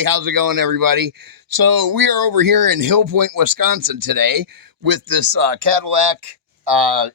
Hey, how's it going, everybody? So we are over here in Hill Point, Wisconsin today with this Cadillac SXR,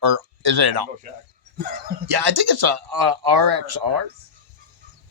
or is it an? Yeah, I think it's a RXR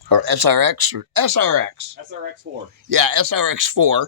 or SRX or SRX. SRX4. Yeah, SRX4.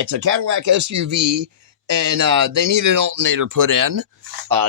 It's a Cadillac SUV, and they need an alternator put in.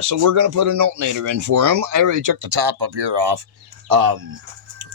So we're going to put an alternator in for them. I already took the top up here off.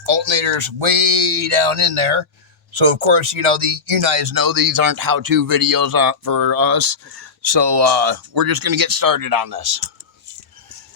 Alternator's way down in there. So, of course, you guys know these aren't how-to videos for us. So we're just going to get started on this.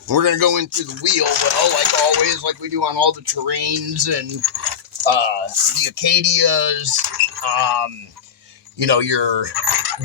We're going to go in through the wheel well, like always, like we do on all the terrains and the Acadias, your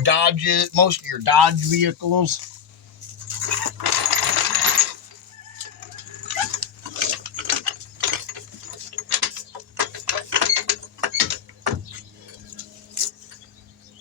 Dodges, most of your Dodge vehicles.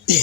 Yeah.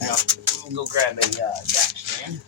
Now, I'm going to go grab a jack stand.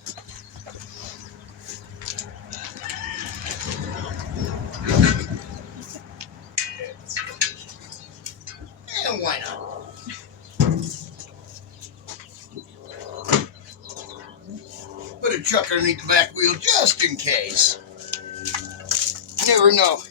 And why not? Put a chuck underneath the back wheel just in case. You never know.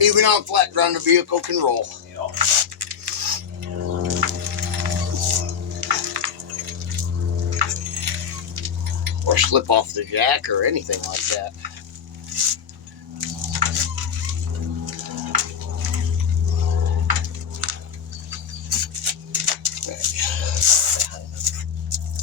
Even on flat ground, the vehicle can roll. Or slip off the jack or anything like that.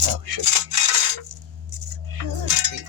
Oh, should be.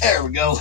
There we go.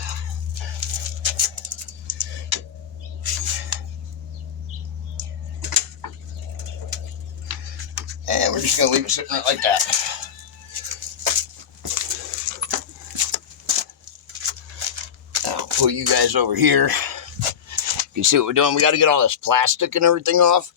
And we're just going to leave it sitting right like that. I'll pull you guys over here. You can see what we're doing. We got to get all this plastic and everything off.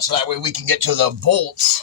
So that way we can get to the bolts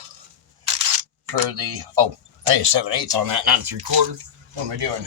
for the... Oh, I need a 7/8 on that, not a 3/4. What am I doing?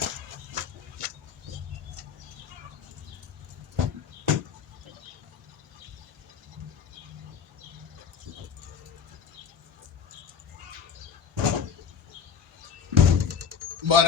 But,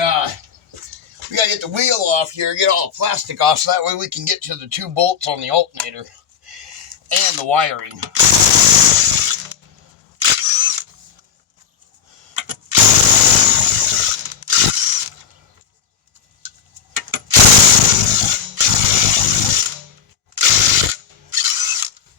we gotta get the wheel off here, get all the plastic off, so that way we can get to the 2 bolts on the alternator and the wiring.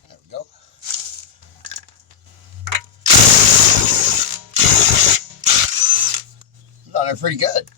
There we go. They're pretty good.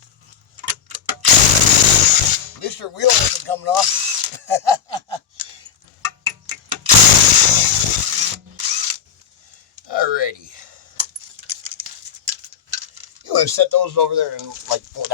At least her wheel wasn't coming off. Alrighty. You want to set those over there in like one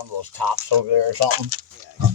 of those tops over there or something? Yeah.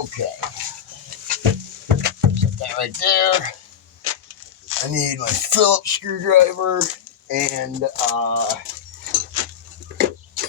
Okay. Set that right there. I need my Phillips screwdriver and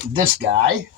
this guy.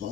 Did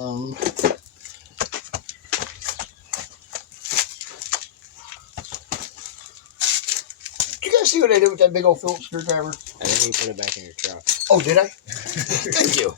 you guys see what I did with that big old Phillips screwdriver? I think you put it back in your truck. Oh, did I? Thank you.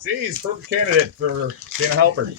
See, he's a perfect candidate for being a helper.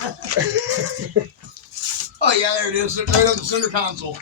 Oh, yeah, there it is. Right on the center console.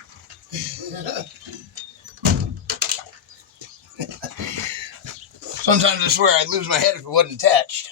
Sometimes I swear I'd lose my head if it wasn't attached.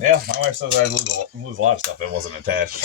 Yeah, my wife says I'd lose a lot of stuff if it wasn't attached.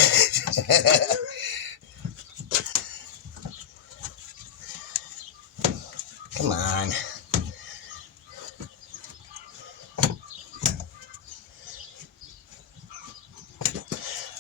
Come on.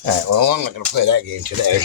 Alright, well, I'm not going to play that game today.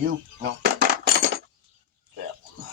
You? No. That one.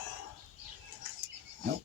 Nope.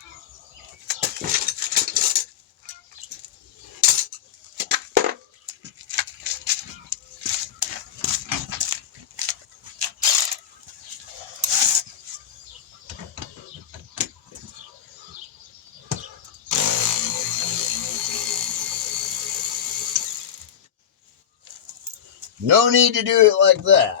No need to do it like that.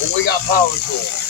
But we got power tools.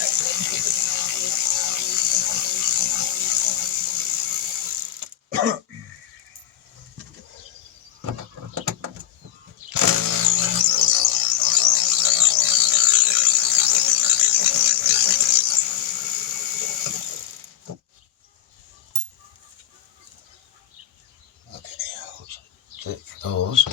Take those.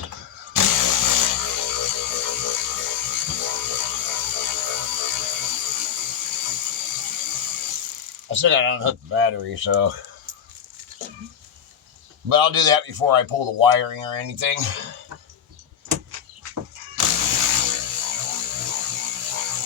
I still gotta unhook the battery, so. But I'll do that before I pull the wiring or anything.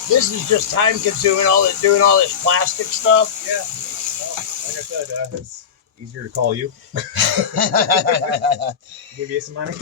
This is just time consuming, doing all this plastic stuff. Yeah. Well, like I said, it's easier to call you. Give you some money.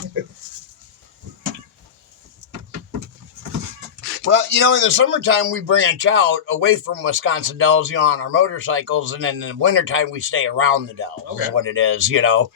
Well, you know, in the summertime, we branch out away from Wisconsin Dells, you know, on our motorcycles. And then in the wintertime, we stay around the Dells, is what it is, you know.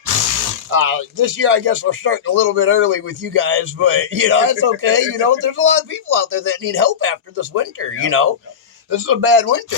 This year, I guess we're starting a little bit early with you guys, but, you know, that's okay. You know, there's a lot of people out there that need help after this winter, you know. This is a bad winter.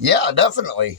Yeah, definitely.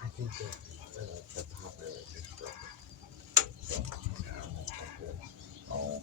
I think that the top of it is broken. Oh.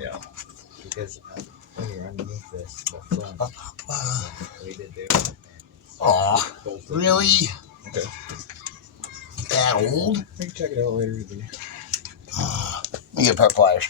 Yeah. Because when you're underneath this, the front, we did there. Aw, really? Okay. That old? We can check it out later. Let me get a pair of pliers.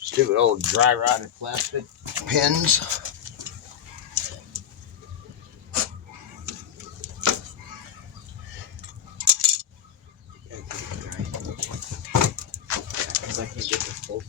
Stupid old dry rotted plastic pins. Because I can't get this bolt.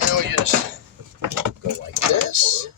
Now we just go like this.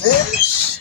This.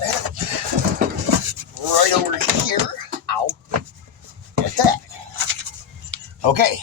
That. Right over here. Ow. Get that. Okay.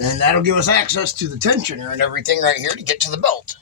And that'll give us access to the tensioner and everything right here to get to the belt.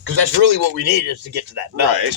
Because that's really what we need is to get to that belt. Right.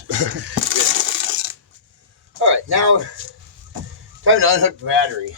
All right, now time to unhook the battery.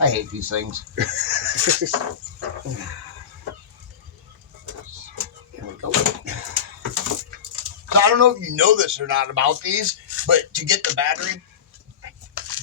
I hate these things. Here we go. So I don't know if you know this or not about these, but to get the battery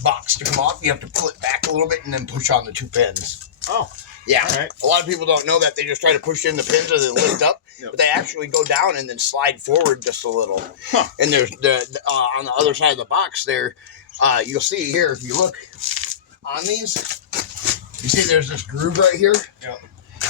box to come off, you have to pull it back a little bit and then push on the two pins. Oh. Yeah. All right. A lot of people don't know that. They just try to push in the pins and they lift up, but they actually go down and then slide forward just a little. Huh. And there's on the other side of the box there, you'll see here, if you look on these, you see there's this groove right here? Yep.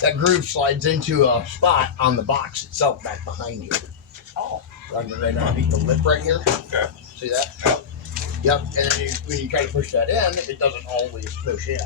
That groove slides into a spot on the box itself back behind you. Oh. Right underneath the lip right here. Okay. See that? Yep. And then when you try to push that in, it doesn't always push in.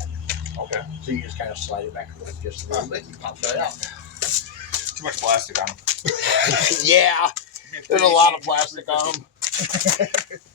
Okay. So you just kind of slide it back just a little bit and it pops right out. Too much plastic on them. Yeah. There's a lot of plastic on them.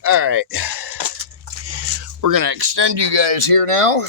All right. We're going to extend you guys here now.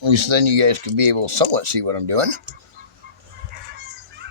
At least then you guys can be able to somewhat see what I'm doing.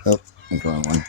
Oh, I'm wrong one.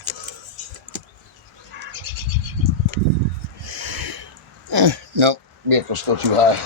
Nope, vehicle's still too high.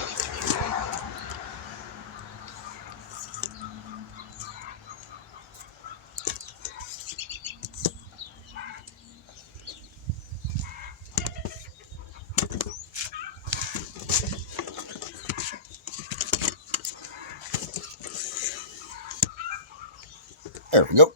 There we go.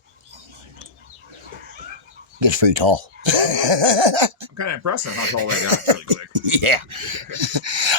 Gets pretty tall. I'm kind of impressed on how tall that got really quick. Yeah.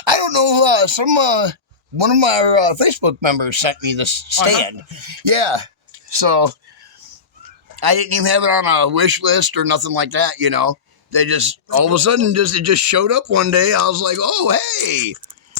I don't know. One of my Facebook members sent me this stand. Yeah. So I didn't even have it on a wish list or nothing like that, you know. They just, all of a sudden, it just showed up one day. I was like, oh, hey,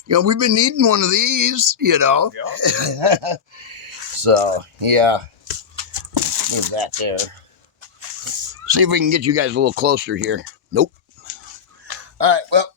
you know, we've been needing one of these, you know. Yeah. So, yeah. Move that there. See if we can get you guys a little closer here. Nope. All right, well,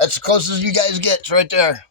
that's the closest you guys get. It's right there.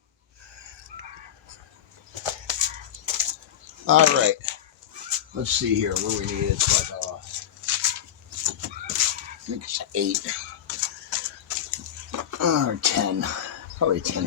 All right. Let's see here. What do we need? It's like I think it's 8 or 10. Probably 10.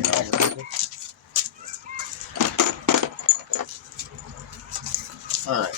All right.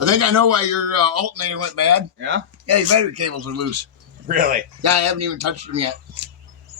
I think I know why your alternator went bad. Yeah? Yeah, your battery cables are loose. Really? Yeah, I haven't even touched them yet.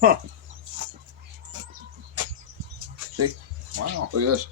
Huh. See? Wow. Look at this.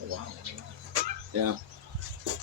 Oh, wow. Yeah.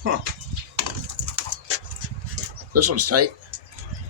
Huh. This one's tight.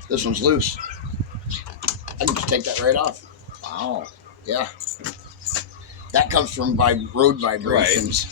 This one's loose. I can just take that right off. Wow. Yeah. That comes from road vibrations. Right.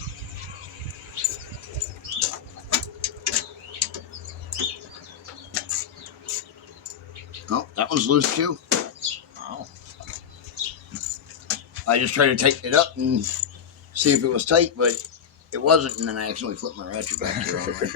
Oh, that one's loose too. Wow. I just tried to tighten it up and see if it was tight, but it wasn't, and then I accidentally flipped my ratchet back the wrong way.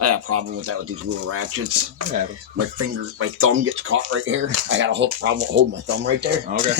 I have a problem with that with these little ratchets. Yeah. My thumb gets caught right here. I got a problem holding my thumb right there. Okay.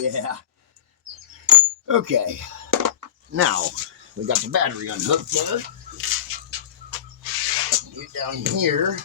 Yeah. Okay. Now, we got the battery unhooked there. Get down here.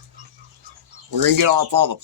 We're gonna get off all the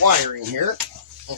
wiring here.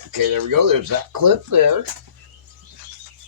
Okay, there we go. There's that clip there.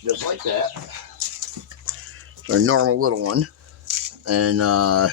Just like that. It's our normal little one. And that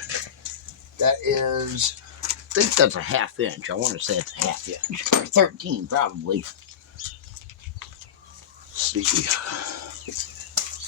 is, I think that's a 1/2 inch. I want to say it's a 1/2 inch. Or 13 probably. Let's see.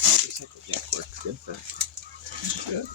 Motorcycle jack works good for that. Good.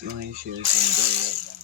The only issue is when you go right down.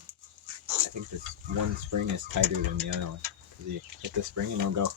I think this one spring is tighter than the other one. Because you hit the spring and it'll go.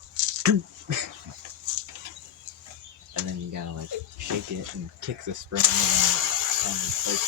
And then you gotta like shake it and kick the spring and then it's kind of like.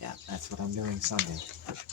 Yeah, that's what I'm doing Sunday.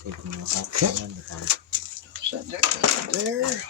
Taking the whole thing apart. Set that there.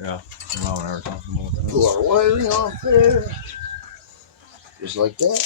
Yeah. Well, when I were talking about that. Pull our wiring off there. Just like that.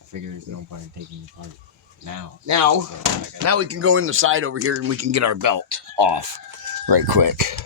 I figure there's no point in taking it apart now. Now we can go in the side over here and we can get our belt off right quick.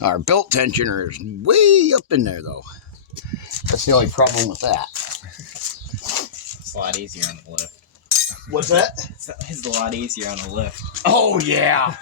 Our belt tensioner is way up in there though. That's the only problem with that. It's a lot easier on the lift. What's that? It's a lot easier on the lift. Oh yeah.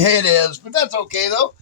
It is, but that's okay though.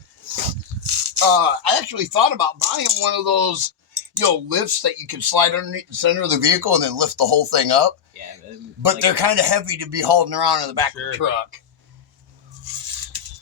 I actually thought about buying one of those, lifts that you can slide underneath the center of the vehicle and then lift the whole thing up. Yeah, but like, they're kind of heavy to be hauling around in the back of the truck.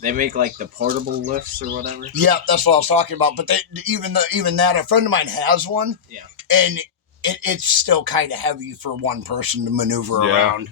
They make like the portable lifts or whatever. Yeah, that's what I was talking about. But even that, a friend of mine has one. Yeah, and it's still kind of heavy for one person to maneuver around.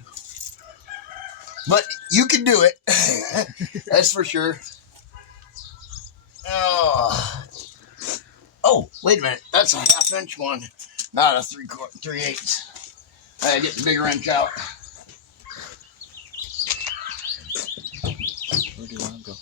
But you can do it. That's for sure. Oh, wait a minute. That's a 1/2 inch one, not a 3/8. I gotta get the bigger wrench out. Where do you want to go?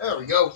There we go.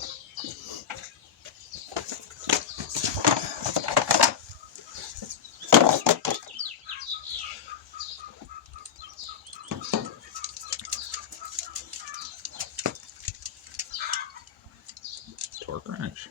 Torque wrench.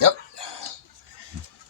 Yep.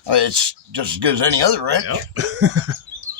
It's just as good as any other wrench. Yep.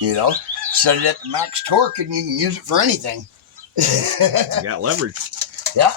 You know, set it at the max torque and you can use it for anything. You got leverage. Yeah.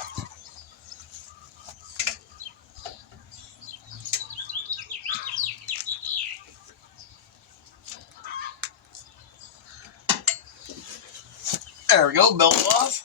There we go, belt off.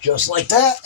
Just like that.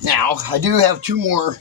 Now, I do have two more,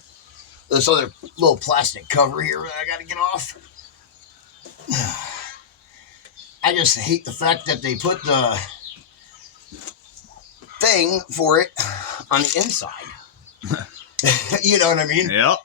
this other little plastic cover here that I got to get off. I just hate the fact that they put the thing for it on the inside. You know what I mean? Yep.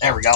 There we go.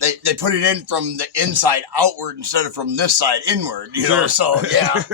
They put it in from the inside outward instead of from this side inward, you know, so yeah.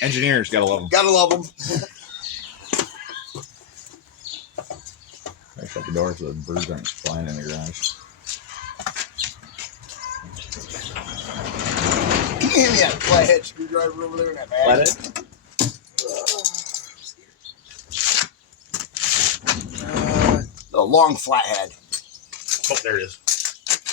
Engineers, gotta love them. Gotta love them. I shut the door so the birds aren't flying in the garage. Can you hand me that flathead screwdriver over there in that bag? Flathead? The long flathead. Oh, there it is.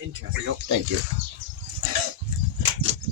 Interesting. Thank you.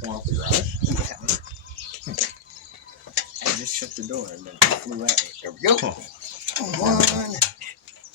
Come off the garage. I just shut the door and then flew at me. There we go. One.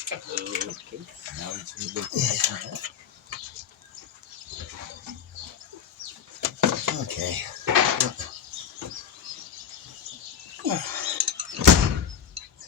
Okay. Now it's in the big Okay.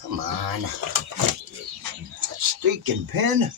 Come on. That stinking pin.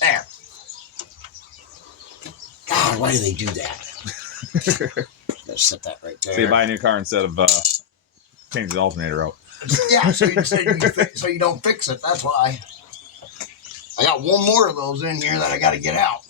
There. God, why do they do that? Let's set that right there. So you buy a new car instead of change the alternator out. Yeah, so you don't fix it. That's why. I got one more of those in here that I got to get out.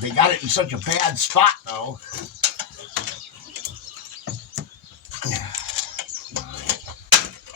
They got it in such a bad spot, though.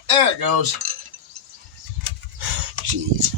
There it goes. Jeez.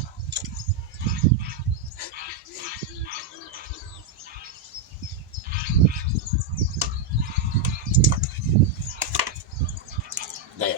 There.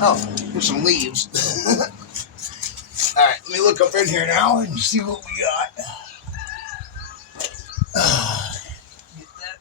Oh, here's some leaves. All right, let me look up in here now and see what we got. Get that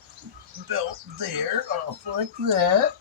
belt there off like that.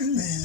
And then,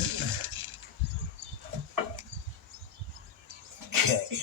okay.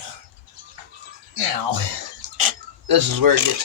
Now, this is where it gets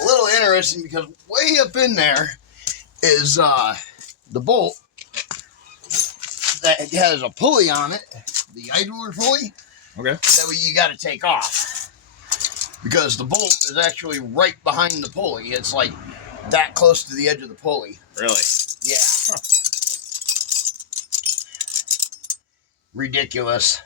a little interesting because way up in there is the bolt that has a pulley on it, the idler pulley. Okay. That way you got to take off because the bolt is actually right behind the pulley. It's like that close to the edge of the pulley. Really? Yeah. Huh. Ridiculous.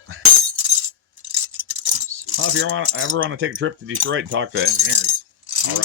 Well, if you ever want to take a trip to Detroit and talk to engineers,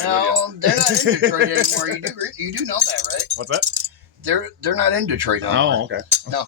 No, they're not in Detroit anymore. You do know that, right? What's that? They're not in Detroit anymore. Oh, okay. No.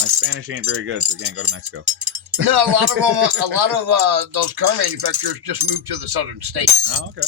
My Spanish ain't very good, so I can't go to Mexico. No, a lot of those car manufacturers just moved to the southern states. Oh, okay.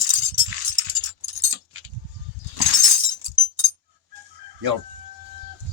You know,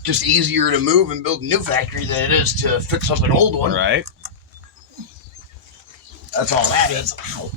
just easier to move and build a new factory than it is to fix up an old one. Right. That's all that is. Ow.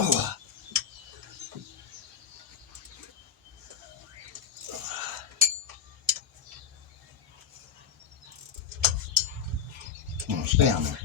Oh. Oh, stay on there.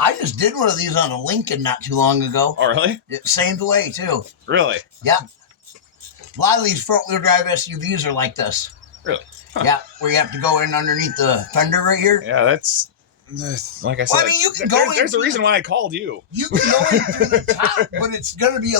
I just did one of these on a Lincoln not too long ago. Oh, really? Same way, too. Really? Yeah. A lot of these front-wheel drive SUVs are like this. Really? Huh. Yeah, where you have to go in underneath the fender right here. Yeah, that's Like I said, Well, I mean, you can go there's a into reason why I called you. You can go in through the top, but it's gonna be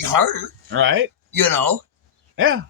harder. Right? You know. Yeah.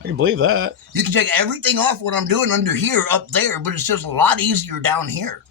I can believe that. You can take everything off what I'm doing under here up there, but it's just a lot easier down here.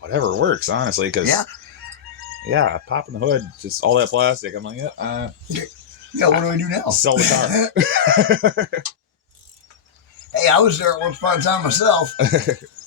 Whatever works, honestly, because yeah, popping the hood, just all that plastic. I'm like, yeah. What do I do now? Sell the car. Hey, I was there at once upon a time myself.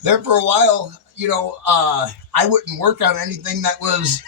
There for a while, you know, I wouldn't work on anything that was,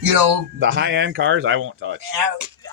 you know, the high-end cars. I won't touch.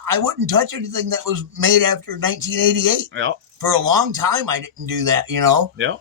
I wouldn't touch anything that was made after 1988. Yep. For a long time, I didn't do that, you know? Yep.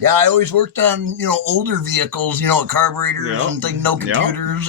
Yeah, I always worked on, you know, older vehicles, you know, carburetors and things, no computers,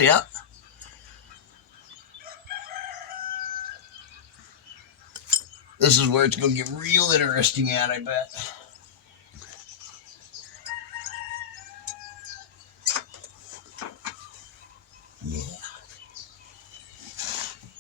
This is where it's going to get real interesting at, I bet. Yeah.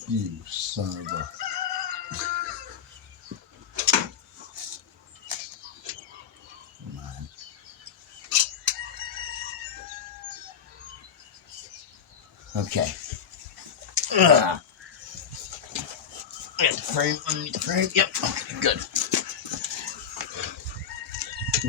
You son of a... Come on. Okay. Frame. Yep. Okay, good.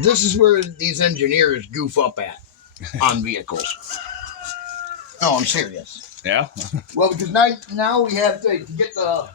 This is where these engineers goof up at on vehicles. No, I'm serious. Yeah. Well, because now we have to get the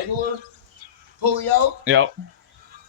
idler pulley out. Yep.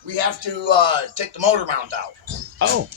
We have to take the motor mount out. Oh.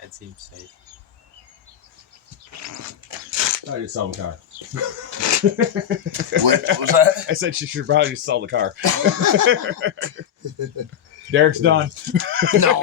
That seems safe. I just sell the car. What was that? I said you should probably just sell the car. Derek's done. No,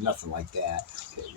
nothing like that. Okay,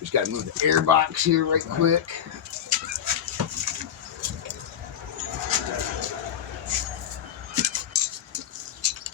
just got to move the air box here right quick.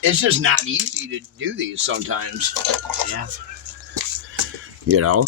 It's just not easy to do these sometimes. Yeah. You know?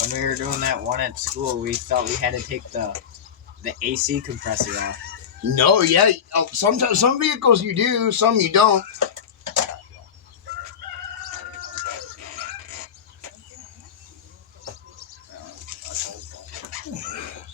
When we were doing that one at school, we thought we had to take the AC compressor off. No, yeah. Sometimes some vehicles you do, some you don't.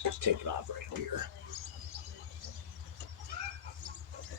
Let's take it off right here.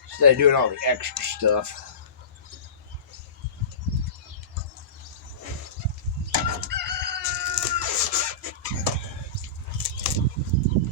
Instead of doing all the extra stuff.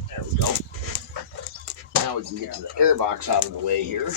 There we go. Now we can get to the air box out of the way here.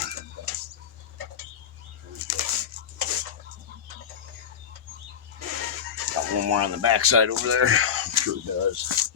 Got one more on the back side over there. I'm sure it does.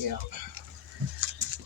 Yeah.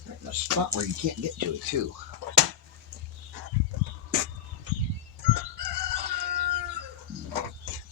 Right in a spot where you can't get to it, too.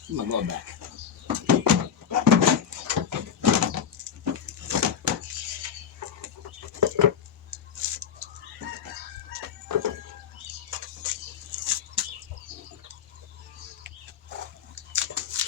Put my glove back.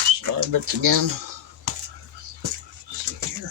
Star bits again. Let's see here.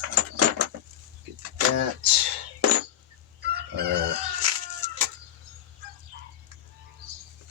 Get that.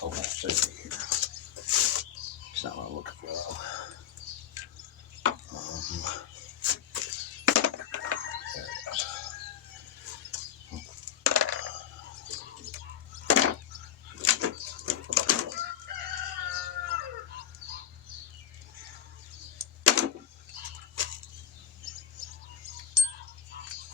Oh, that's over here. It's not what I'm looking for, though. There it goes.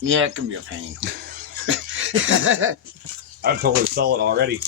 Yeah, it can be a pain. I've told her to sell it already.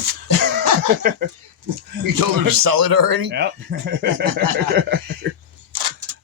You told her to sell it already? Yep.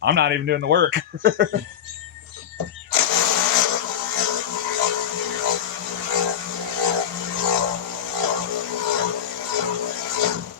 I'm not even doing the work.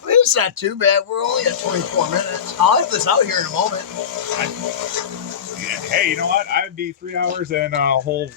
It's not too bad. We're only at 24 minutes. I'll have this out here in a moment. Hey, you know what? I'd be 3 hours and a whole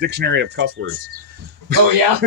dictionary of cuss words. Oh, yeah?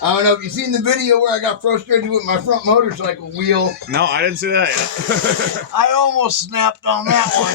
I don't know if you've seen the video where I got frustrated with my front motorcycle wheel. No, I didn't see that yet. I almost snapped on that one.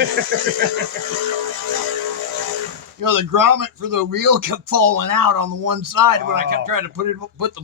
You know, the grommet for the wheel kept falling out on the one side when I kept trying to put the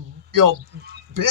pin.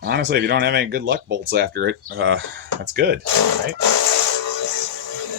Honestly, if you don't have any good luck bolts after it, that's good, right?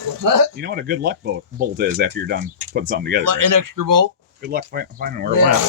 What's that? You know what a good luck bolt is after you're done putting something together, right? An extra bolt. Good luck finding where it went.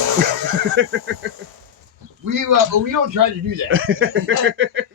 We don't try to do that.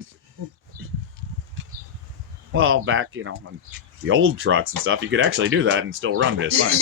Well, back, on the old trucks and stuff, you could actually do that and still run just fine.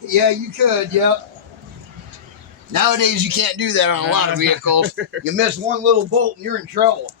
Yeah, you could, yep. Nowadays, you can't do that on a lot of vehicles. You miss one little bolt and you're in trouble.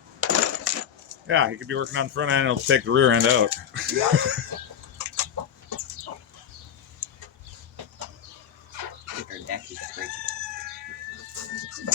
Yeah, you could be working on the front end and it'll take the rear end out. Yeah.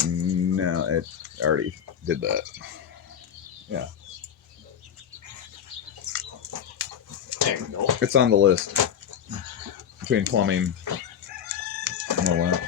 No, it already did that. Yeah. There you go. It's on the list. Between plumbing and all that.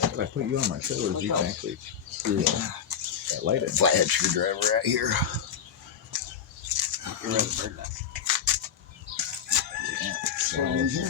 If I put you on my shoulders, you can actually screw that light in. Flathead screwdriver right here. You're right, bird nest. In here.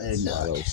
And Swallows.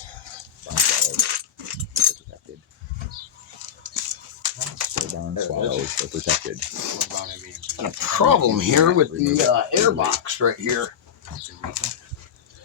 Darn swallows, they're protected. What about it being a problem here with the air box right here.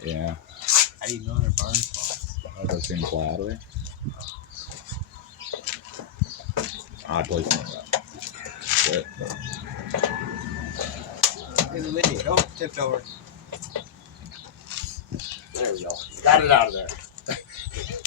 Yeah. How do you know they're barn swallows? Oh, those things fly out of there. Odd placement. Shit. In the video. Oh, tipped over. There we go. Got it out of there.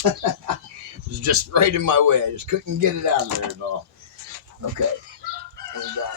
It was just right in my way. I just couldn't get it out of there at all. Okay. We got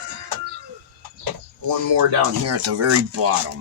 one more down here at the very bottom.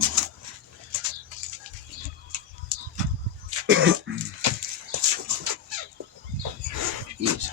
Jeez.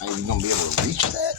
Are you going to be able to reach that?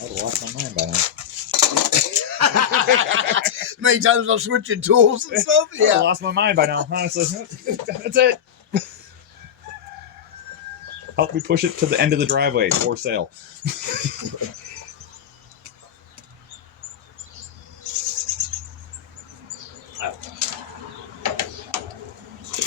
I'd have lost my mind by now. Many times I'm switching tools and stuff. I'd have lost my mind by now, honestly. That's it. Help me push it to the end of the driveway for sale.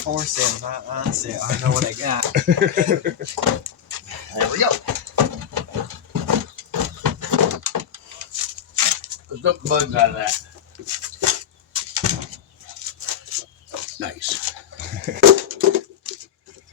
For sale, not on sale. I know what I got. There we go. Let's dump the bugs out of that. Nice.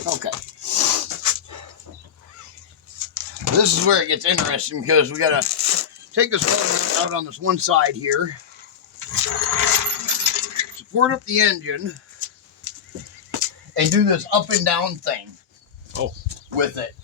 Okay. This is where it gets interesting because we gotta take this motor out on this one side here, support up the engine, and do this up and down thing. Oh. With it.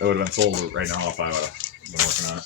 It would have been sold right now if I would have been working on it.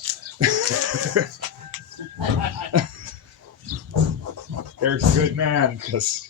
Eric's a good man, because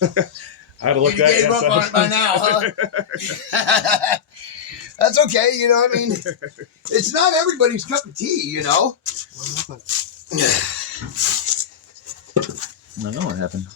I had to look You at gave up on it by now, huh? That's okay, you know what I mean? It's not everybody's cup of tea, you know? I don't know what happened.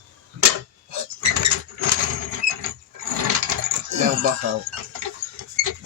They'll buff out.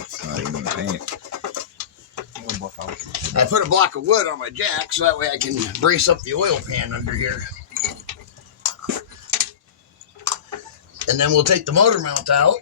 It's not even the paint. They'll buff out. I put a block of wood on my jack so that way I can brace up the oil pan under here. And then we'll take the motor mount out.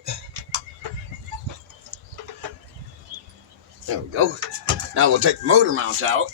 There we go. Now we'll take the motor mount out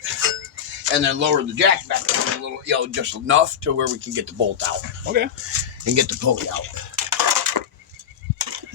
and then lower the jack back down a little, just enough to where we can get the bolt out. Okay. And get the pulley out.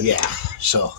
Yeah, so,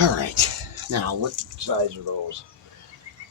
all right. Now, what size are those?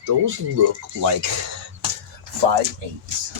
Those look like 5/8.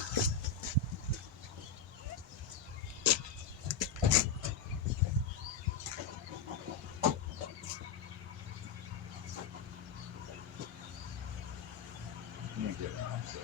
You ain't getting off, so.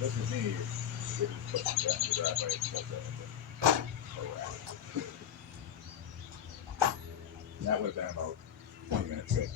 This is me. Getting put down the driveway. That would have been about 20 minutes ago.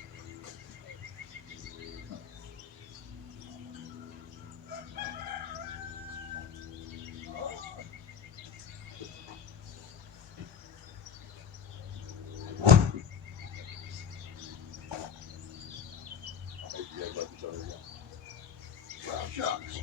Well, shucks.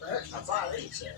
There's my 5/8 there.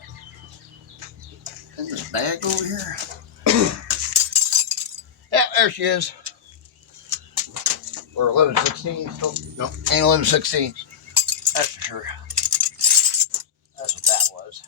In this bag over here. Yeah, there she is. Or 11/16. No, ain't 11/16. That's for sure. That's what that was.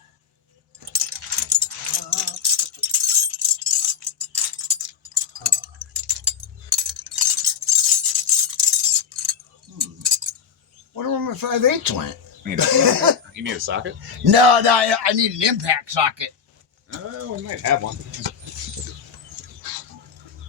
Wonder where my 5/8 went. You need a socket? No, I need an impact socket. Oh, we might have one.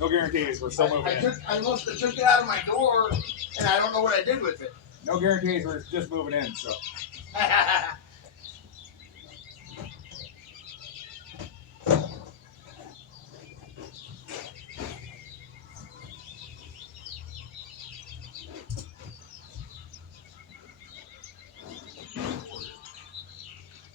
No guarantees. We're still moving in. I must have took it out of my door, and I don't know what I did with it. No guarantees. We're just moving in, so.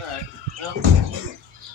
All right. Well,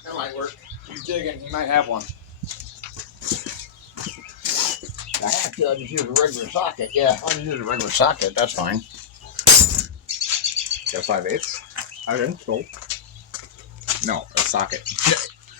that might work. He's digging. He might have one. Actually, I'll just use a regular socket. Yeah, I'll just use a regular socket. That's fine. Got 5/8? I didn't. Cool. No, a socket.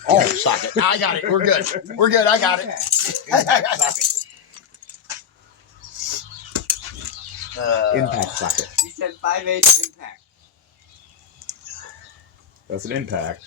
Oh, socket. I got it. We're good. We're good. I got it. Socket. Impact socket. You said 5/8 impact. That's an impact.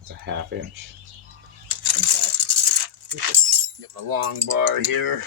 It's a 1/2 inch. Impact. Get my long bar here.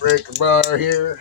Breaker bar here.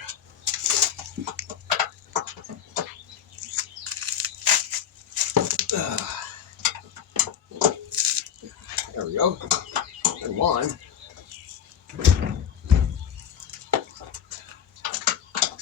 There we go. And one. I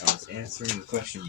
was answering the question.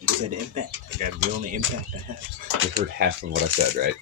You said impact. I got the only impact I have. You heard half of what I said, right?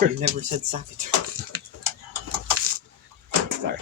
You never said socket. Sorry.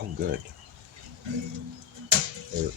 Oh, good.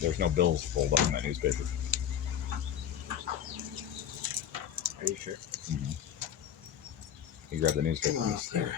There's no bills pulled up in that newspaper. Are you sure? Mm-hmm. You grab the newspaper. There.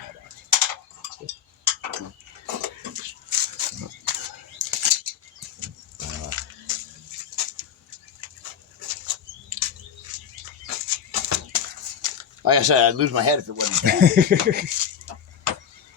Like I said, I'd lose my head if it wasn't that.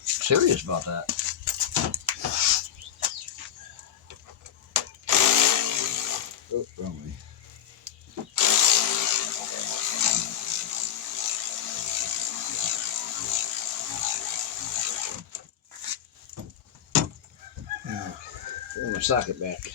Serious about that. Oh, only. Put my socket back.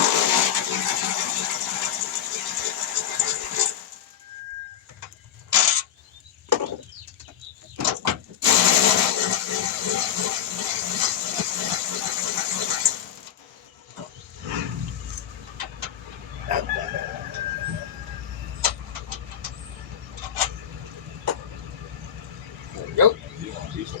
on diesel.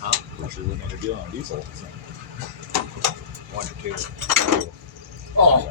Huh? Pressure wouldn't have a deal on diesel. So. 1 or 2. Oh.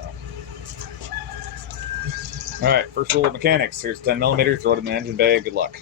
All right, first rule of mechanics. Here's 10 millimeter. Throw it in the engine bay. Good luck.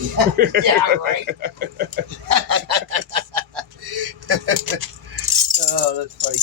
Yeah, right. Oh, that's funny.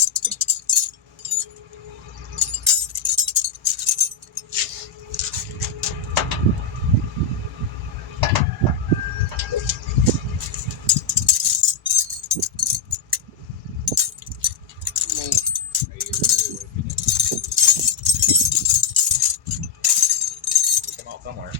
Come out somewhere.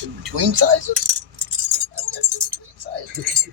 In between sizes? I've got between sizes.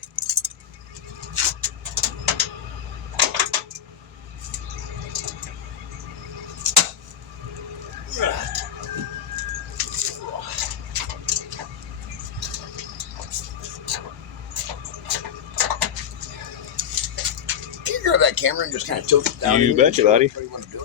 Can you grab that camera and just kind of tilt it down? You betcha, buddy. What do you want to do?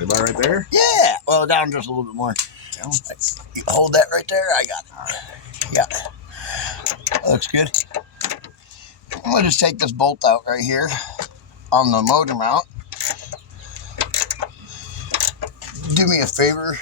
About right there? Yeah. Well, down just a little bit more. You hold that right there. I got it. Yeah. That looks good. I'm going to just take this bolt out right here on the motor mount. Do me a favor.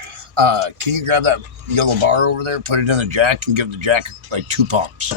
Can you grab that yellow bar over there, put it in the jack, and give the jack like 2 pumps?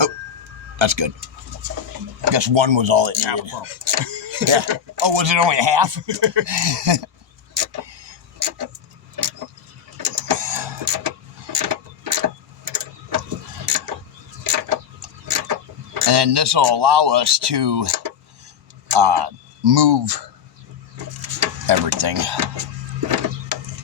Oh, that's good. I guess 1 was all it needed. Yeah. Oh, was it only half? And then this will allow us to move everything.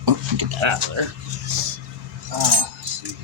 Oops, get that out of there. Let's see.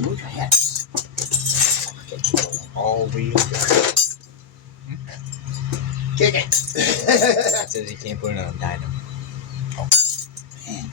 Look at that. All wheels. Kick it. It says you can't put it on a dyno. Man.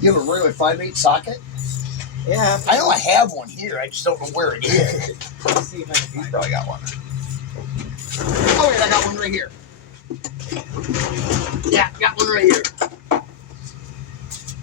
You have a regular 5/8 socket? Yeah. I know I have one here. I just don't know where it is. Let's see if I can He's find probably got one. Oh, wait, I got one right here. Yeah, got one right here.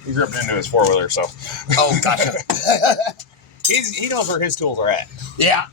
He's ripping into his 4-wheeler, so. Oh, gotcha. He knows where his tools are at. Yeah.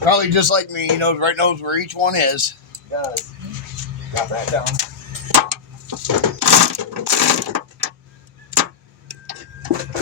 Probably just like me. He knows where each one is. He does. Got that down.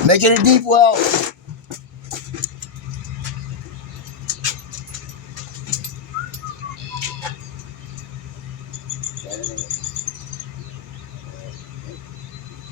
Make it a deep well.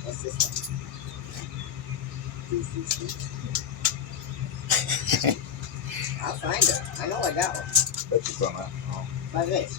What's this one? I'll find it. I know I got one. Bet you on that. Oh. 5/8.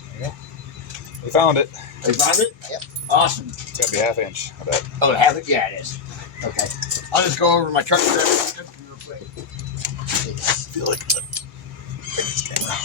We found it. You found it? Yep. Awesome. It's got to be a 1/2 inch, I bet. Oh, have it? Yeah, it is. Okay. I'll just go over to my truck and grab it real quick. I feel like this camera.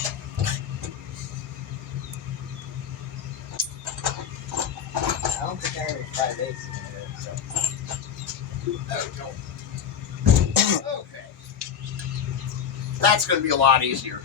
I don't think I have 5/8 in there, so. There we go. Okay. That's going to be a lot easier.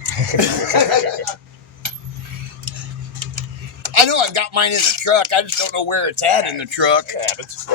I know I've got mine in the truck. I just don't know where it's at in the truck. It happens.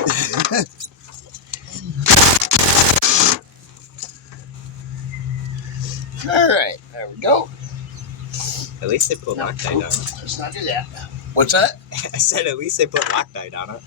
All right. There we go. At least they put Loctite on it. Let's not do that. What's that? I said at least they put Loctite on it.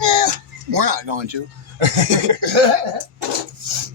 Yeah, we're not going to.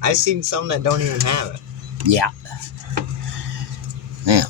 I've seen some that don't even have it. Yeah. Now,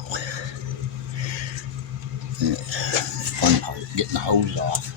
fun part, getting the hose off.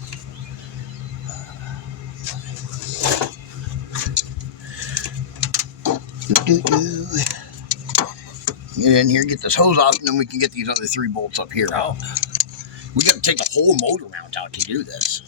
Get in here, get this hose off, and then we can get these other 3 bolts up here out. We got to take the whole motor mount out to do this.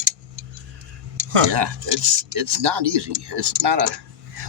Huh. Yeah, it's not easy. It's not a...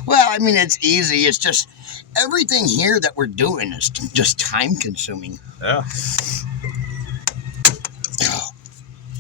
Well, I mean, it's easy. It's just everything here that we're doing is just time consuming. Yeah.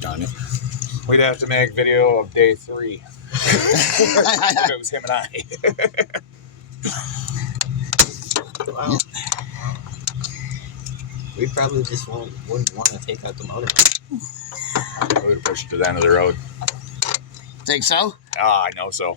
done it. We'd have to make video of day 3. If it was him and I. Well, we probably just wouldn't want to take out the motor. We would have pushed it to the end of the road. Think so? I know so.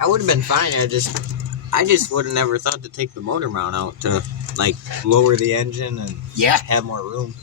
I would have been fine. I just would have never thought to take the motor mount out to like lower the engine and have more room.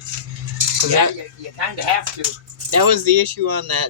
Yeah, you kind of have to. That was the issue on that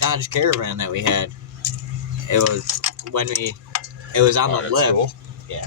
Dodge Caravan that we had. It was on the lift. Cool. Yeah.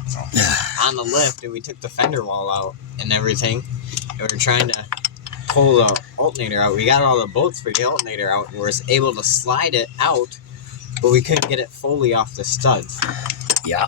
On the lift, and we took the fender wall out and everything. And we were trying to pull the alternator out. We got all the bolts for the alternator out and we were able to slide it out, but we couldn't get it fully off the studs. Yeah.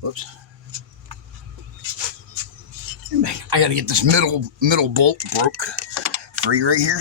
Whoops. I got to get this middle bolt broke free right here.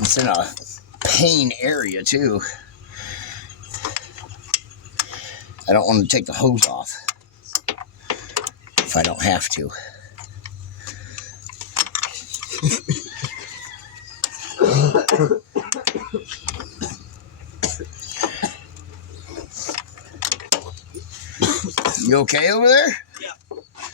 It's in a pain area too. I don't want to take the hose off if I don't have to. You okay over there? Yeah.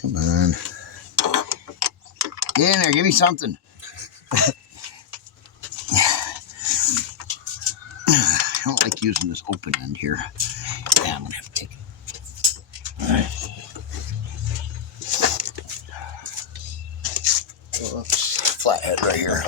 Come on. Get in there, give me something. I don't like using this open end here. Yeah, I'm gonna have to take it. All right. Whoops. Flathead right here.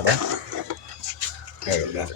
There you go.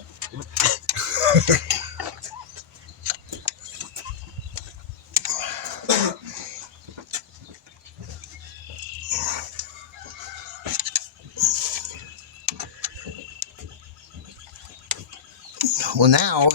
Well, now,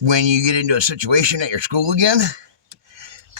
when you get into a situation at your school again,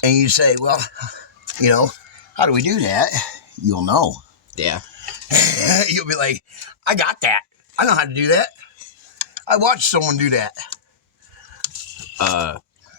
and you say, well, you know, how do we do that? You'll know. Yeah. You'll be like, I got that. I know how to do that. I watched someone do that.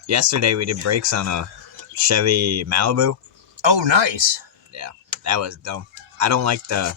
Yesterday we did brakes on a Chevy Malibu. Oh, nice. Yeah, that was dumb. I don't like the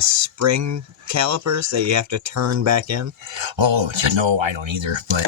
spring calipers that you have to turn back in. Oh, no, I don't either, but...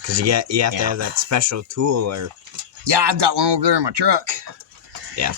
Because you have to have that special tool or... Yeah, I've got one over there in my truck. Yeah.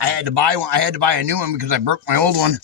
I had to buy one. I had to buy a new one because I broke my old one.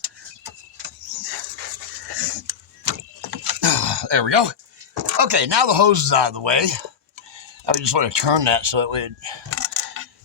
There we go. Okay, now the hose is out of the way. I just want to turn that so it would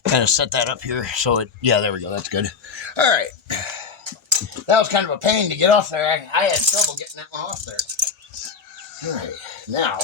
kind of set that up here. So it, yeah, there we go. That's good. All right. That was kind of a pain to get off there. I had trouble getting that one off there. All right, now.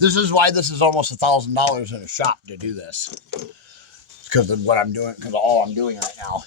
This is why this is almost $1,000 in a shop to do this. Because of what I'm doing, because of all I'm doing right now.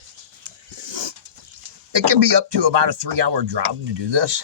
It can be up to about a 3-hour job to do this.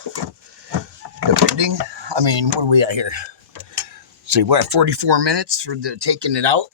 Depending. I mean, what are we at here? Let's see, what, 44 minutes for the taking it out?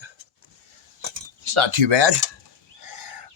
It's not too bad.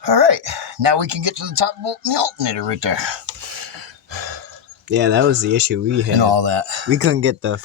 All right. Now we can get to the top bolt and the alternator right there. Yeah, that was the issue we had. And all that. We couldn't get the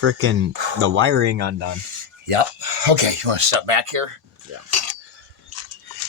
wiring undone. Yep. Okay, you want to step back here? Yeah.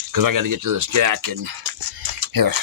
Because I got to get to this jack, and here,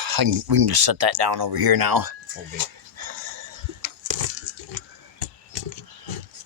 we can just set that down over here now. Okay.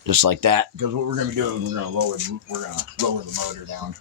Just like that. Because what we're going to do is we're going to lower the motor down.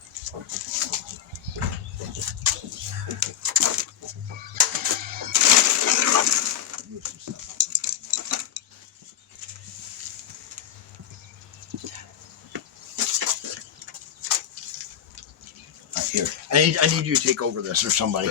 Here, I need you to take over this or somebody.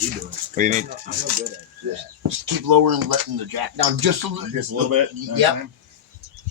You do it. What do you need? I'm no good at it. Just keep lowering and letting the jack down just a little. Just a little bit. Yep.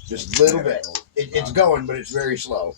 Just a little bit. It's going, but it's very slow.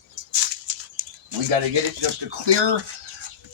We got to get it just to clear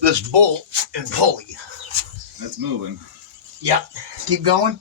this bolt and pulley. That's moving. Yep. Keep going.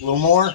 A little more.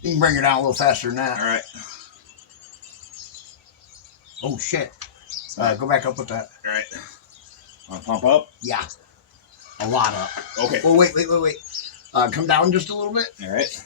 You can bring her down a little faster than that. All right. Oh, shit. Go back up with that. All right. Want to pump up? Yeah. A lot up. Okay. Oh, wait. Come down just a little bit. All right.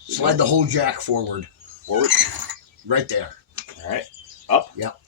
Slide the whole jack forward. Forward. Right there. All right. Up. Yep.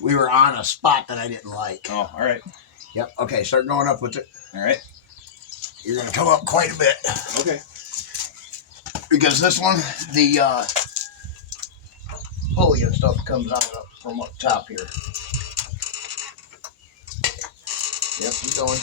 We were on a spot that I didn't like. Oh, all right. Yep. Okay, start going up with it. All right. You're going to come up quite a bit. Okay. Because this one, the pulley and stuff comes out up from up top here. Yep, keep going.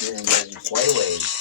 You're going to go quite a ways.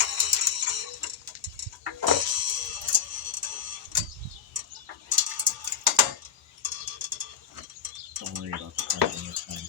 Don't worry about the parking this time.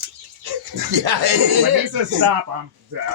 Yeah, When he says stop, I'm.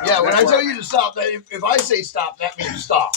yeah, when I tell you to stop, if I say stop, that means stop.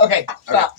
Okay, stop.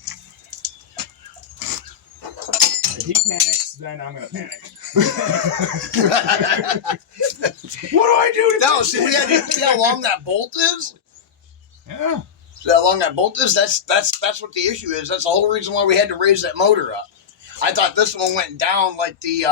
If he panics, then I'm gonna panic. What do I do to No, see how long that bolt is? Yeah. See how long that bolt is? That's what the issue is. That's the whole reason why we had to raise that motor up. I thought this one went down like the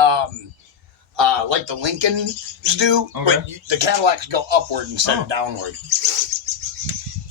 Lincolns do, Okay. but the Cadillacs go upward instead of downward.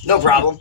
No problem.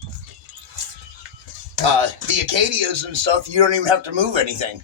The Acadias and stuff, you don't even have to move anything.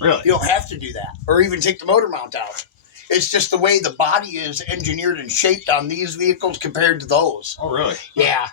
Really? You don't have to do that, or even take the motor mount out. It's just the way the body is engineered and shaped on these vehicles compared to those. Oh, really? Yeah.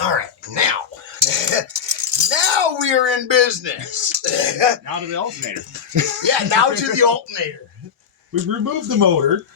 All right, now. Now we are in business. Now to the alternator. Yeah, now to the alternator. We've removed the motor.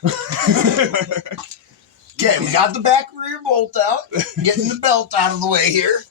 Okay, we got the back rear bolt out. Getting the belt out of the way here.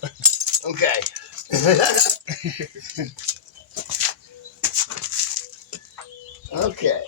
Okay. Okay.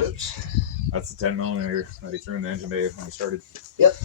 Oops. That's the 10mm that he threw in the engine bay when he started. Yep.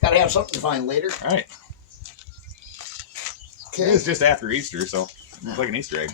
Gotta have something to find later. All right. Okay. It was just after Easter, so it's like an Easter egg.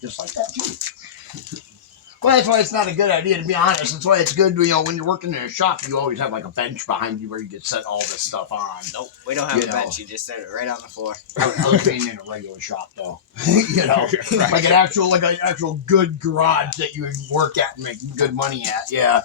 Just like that, too. Well, that's why it's not a good idea, to be honest. That's why it's good, when you're working in a shop, you always have like a bench behind you where you can set all this stuff on. Nope, we don't have a bench. You just set it right on the floor. I was being in a regular shop, though. Right. Like an actual good garage that you would work at and make good money at. Yeah.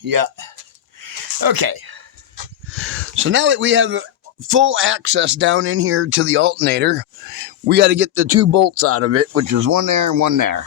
Yeah. Okay. So now that we have full access down in here to the alternator, we got to get the two bolts out of it, which is one there and one there.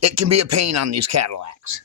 It can be a pain on these Cadillacs.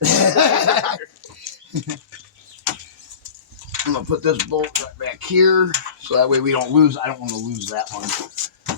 I'm going to put this bolt right back here, so that way we don't lose. I don't want to lose that one.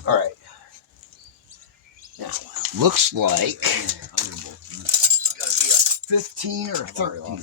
All right. Now, looks like it's got to be like 15 or 13.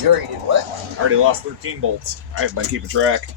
You already did what? I already lost 13 bolts. I haven't been keeping track.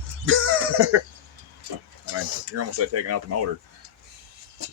I mean, you're almost at taking out the motor.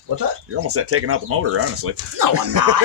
What's that? You're almost at taking out the motor, honestly. No, I'm not.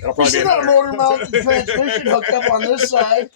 That'll probably be got a another. motor mount and transmission hooked up on this side.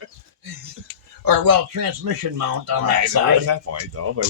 Or, well, transmission mount on that Right, side. at that point, though. But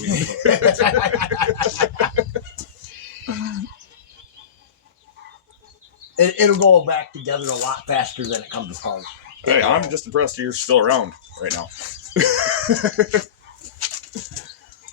It'll go back together a lot faster than it comes apart. hey, I'm just impressed you're still around right now.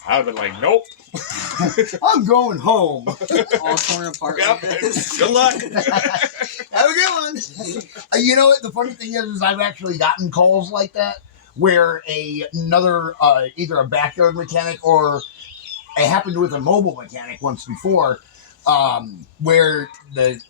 I'd have been like, nope. I'm going home. All torn apart. Yep. Like this. Good luck. Have a good one. You know what? The funny thing is I've actually gotten calls like that where another, either a backyard mechanic or it happened with a mobile mechanic once before, where they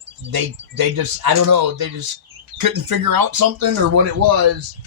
just, I don't know, they just couldn't figure out something or what it was.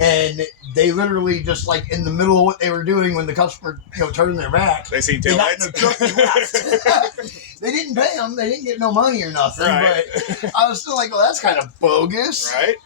And they literally just like in the middle of what they were doing when the customer, turned their back. They seen They got in taillights. the truck and left. They didn't pay them. They didn't get no money or nothing. Right. But I was still like, well, that's kind of bogus. Right?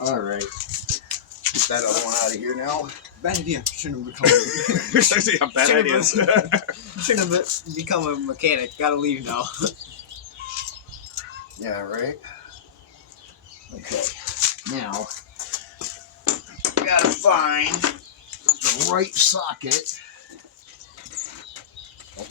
All right. Get that other one out of here now. Bad idea. Shouldn't have become. Yeah, bad ideas. Shouldn't have become a mechanic. Gotta leave now. Yeah, right. Okay. Now, we gotta find the right socket.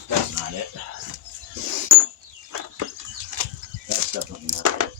That's not it. That's definitely not it.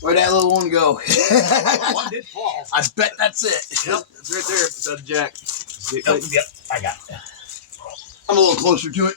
Where'd that little one go? One did fall. I bet that's it. Yep, it's right there. It's on jack. Yep, I got it. I'm a little closer to it.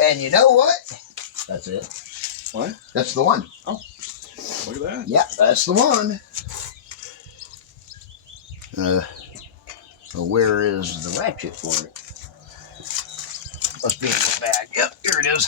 And you know what? That's it. What? That's the one. Oh, look at that. Yeah, that's the one. So where is the ratchet for it? Must be in this bag. Yep, here it is.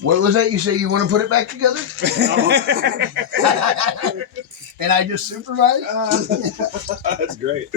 What was that? You say you want to put it back together? And I just supervise? That's great.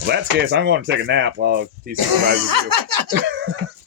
Well, that's the case. I'm going to take a nap while he supervises you.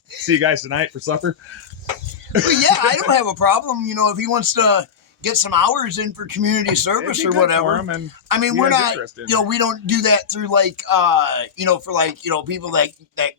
See you guys tonight for supper. Well, yeah, I don't have a problem. You know, if he wants to get some hours in for community service or whatever. And I mean, we're not, you know, we don't do that through like, you know, for like, you know, people that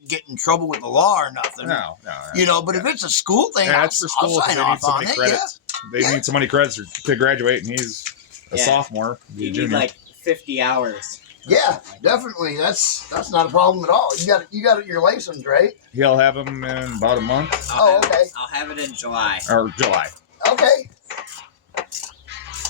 get in trouble with the law or nothing. No. You know, but if it's a school thing, yeah, it's for school. I'll sign off on it. Credits. They need so many credits to graduate, and he's a sophomore. You need like 50 hours. Yeah, definitely. That's not a problem at all. You got your license, right? He'll have them in about a month. Okay. I'll have it in July. Or July. Okay.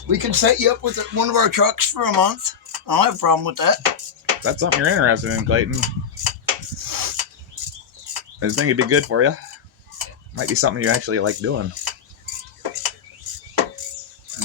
We can set you up with one of our trucks for a month. I don't have a problem with that. If that's something you're interested in, Clayton. I think it'd be good for you. Might be something you actually like doing.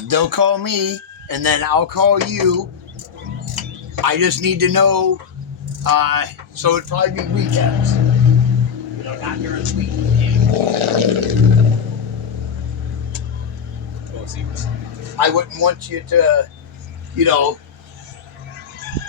They'll call me, and then I'll call you. I just need to know. So it'd probably be weekends. You know, not during the week. I wouldn't want you to, you know,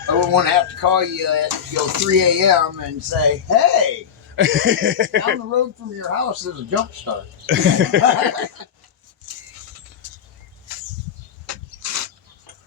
I wouldn't want to have to call you at 3 a.m. and say, hey, down the road from your house there's a jump start.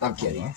I'm kidding.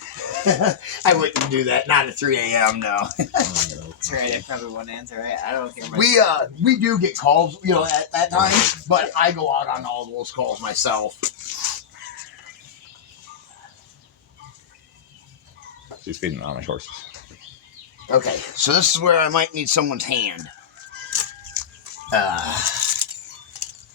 I wouldn't do that. Not at 3 a.m. No. That's right. I probably won't answer. Right? I don't hear my. We do get calls, you know, at that time, but I go out on all those calls myself. She's feeding the Amish horses. Okay, so this is where I might need someone's hand.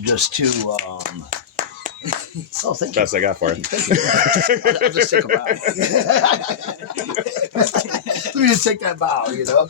Just to oh, thank you. Best I got for you. Thank you. I'll just take a bow. Let me just take that bow, you know.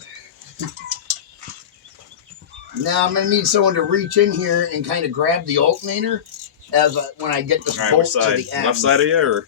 Now I'm gonna need someone to reach in here and kind of grab the alternator as when I get this bolt to the end. Left side of you, or?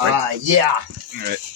Right? Yeah. All right.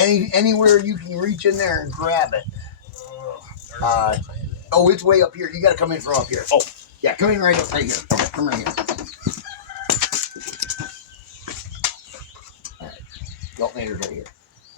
Anywhere you can reach in there and grab it. Oh, it's way up here. You got to come in from up here. Oh, yeah, come in right here. Okay, come right here. All right, the alternator's right here.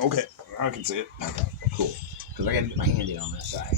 Okay, I can see it. Okay, cool. Because I got to get my hand in on that side.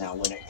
Now, when it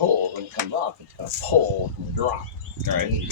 comes off, it's going to pull and drop. All right.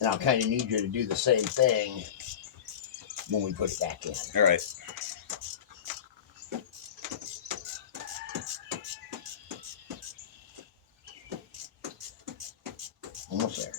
And I'll kind of need you to do the same thing when we put it back in. All right. Almost there.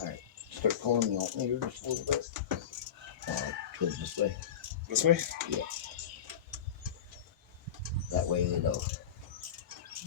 All right. Start pulling the alternator just a little bit. Towards this way. This way? Yeah. That way it'll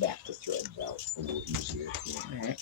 back the threads out a little easier. All right.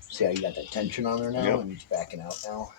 See how you got that tension on there now? Yep. And it's backing out now?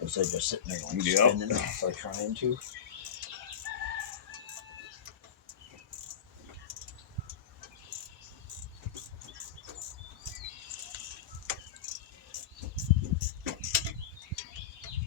Instead of just sitting there like Yep. spinning like trying to.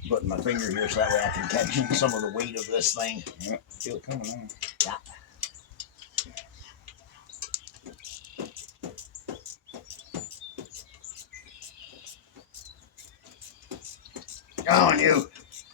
Putting my finger here so that way I can catch some of the weight of this thing. Yeah, feel it coming on. Yeah. Come on, you.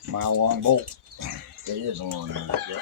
Mile-long bolt. It is a long one. Yep.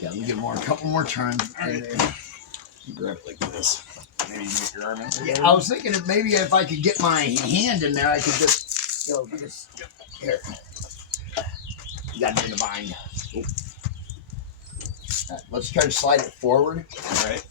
Yeah, let me give more, a couple more turns. Right. You grab it like this. Maybe you get your arm in there. Yeah, I was thinking if maybe if I could get my hand in there, I could just, just here. You got it in the bind. Right, let's try to slide it forward. All right.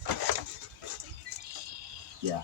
Yeah.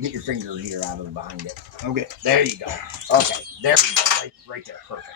Get your finger here out of behind it. Okay. There you go. Okay, there we go. Right there. Perfect.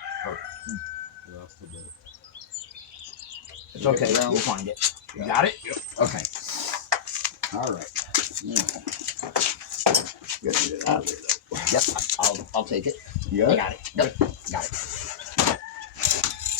It's okay. We'll find it. You got it? Yep. Okay. All right. Get it out of there, though. Yep. I'll take it. You got I it? got it. Yep. Got it.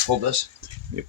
Hold this. Yep.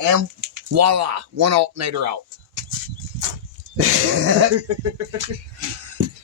And voila, one alternator out.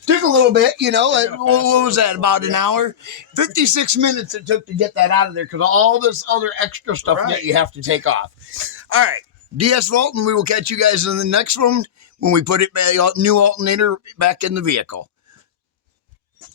Took a little bit, what was that, about an hour? 56 minutes it took to get that out of there because all this other extra stuff that you have to take off. All right, DS Vault, and we will catch you guys in the next one when we put it back, new alternator back in the vehicle.